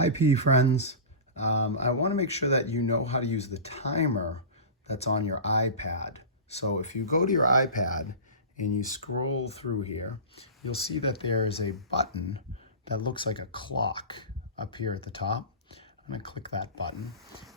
Hi, PE friends. I want to make sure that you know how to use the timer that's on your iPad. So if you go to your iPad and you scroll through here, you'll see that there is a button that looks like a clock up here at the top. I'm going to click that button.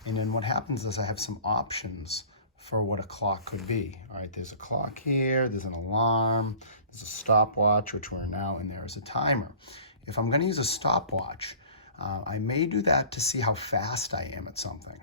And then what happens is I have some options for what a clock could be. All right, there's a clock here, there's an alarm, there's a stopwatch, which we're now, and there's a timer. If I'm going to use a stopwatch, I may do that to see how fast I am at something.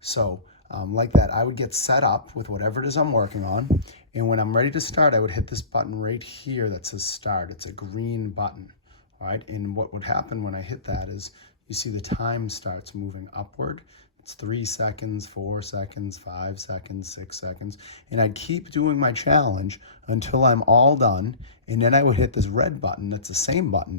So like that, I would get set up with whatever it is I'm working on. And when I'm ready to start, I would hit this button right here that says start. It's a green button. All right. And what would happen when I hit that is you see the time starts moving upward. It's 3 seconds, 4 seconds, 5 seconds, 6 seconds. And I'd keep doing my challenge until I'm all done. And then I would hit this red button. That's the same button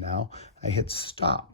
now. I hit stop.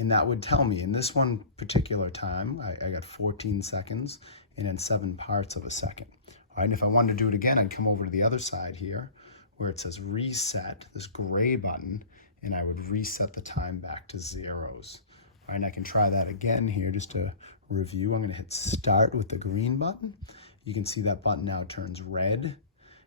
And that would tell me in this one particular time, I got 14 seconds and then 7 parts of a second. All right, and if I wanted to do it again, I'd come over to the other side here where it says reset, this gray button, and I would reset the time back to zeros. All right, and I can try that again here just to review. I'm going to hit start with the green button. You can see that button now turns red.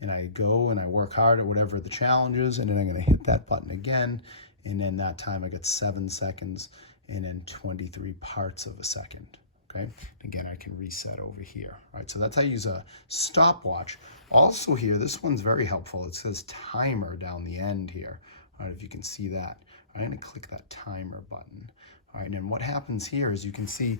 And I go and I work hard at whatever the challenge is, and then I'm going to hit that button again. And then that time I get 7 seconds and then 23 parts of a second. Okay. Again, I can reset over here. All right. So that's how you use a stopwatch. Also here, this one's very helpful. It says timer down the end here. All right. If you can see that, I'm going to click that timer button. All right. And then what happens here is you can see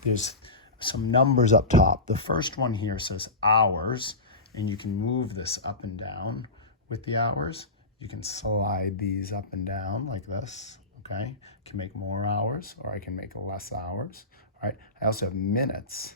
there's some numbers up top. The first one here says hours, and you can move this up and down with the hours. You can slide these up and down like this, okay? I can make more hours or I can make less hours, all right? I also have minutes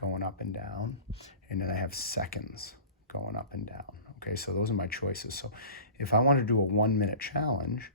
going up and down, and then I have seconds going up and down, okay? So those are my choices. So if I want to do a 1-minute challenge,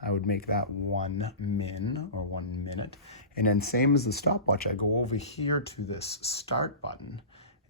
I would make that 1 min or 1 minute. And then same as the stopwatch, I go over here to this start button,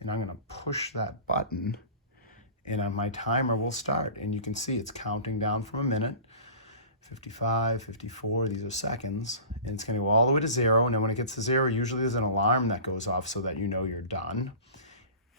and I'm gonna push that button, and my timer will start. And you can see it's counting down from a minute, 55, 54, these are seconds, and it's gonna go all the way to 0. And then when it gets to 0, usually there's an alarm that goes off so that you know you're done.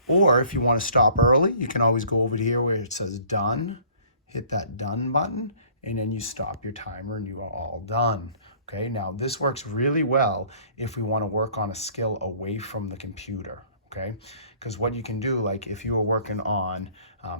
Or if you wanna stop early, you can always go over here where it says done, hit that done button, and then you stop your timer and you are all done. Okay, now this works really well if we wanna work on a skill away from the computer. Okay, because what you can do, like if you were working on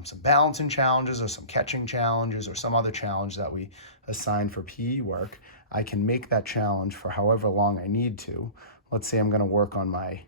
some balancing challenges or some catching challenges or some other challenge that we assign for PE work, I can make that challenge for however long I need to. Let's say I'm going to work on my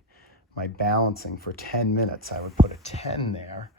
balancing for 10 minutes. I would put a 10 there,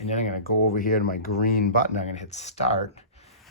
and then I'm going to go over here to my green button. I'm going to hit start,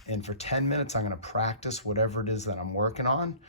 and for 10 minutes, I'm going to practice whatever it is that I'm working on.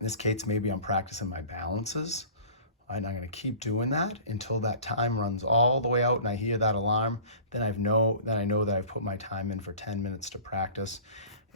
In this case, maybe I'm practicing my balances. And I'm going to keep doing that until that time runs all the way out and I hear that alarm. Then I know that I've put my time in for 10 minutes to practice.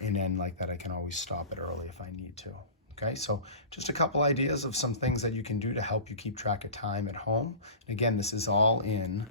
And then like that, I can always stop it early if I need to. Okay, so just a couple ideas of some things that you can do to help you keep track of time at home. And again, this is all in,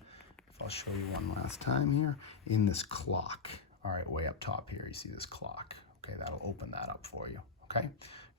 if I'll show you one last time here, in this clock. All right, way up top here, you see this clock. Okay, that'll open that up for you. Okay,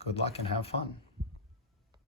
good luck and have fun.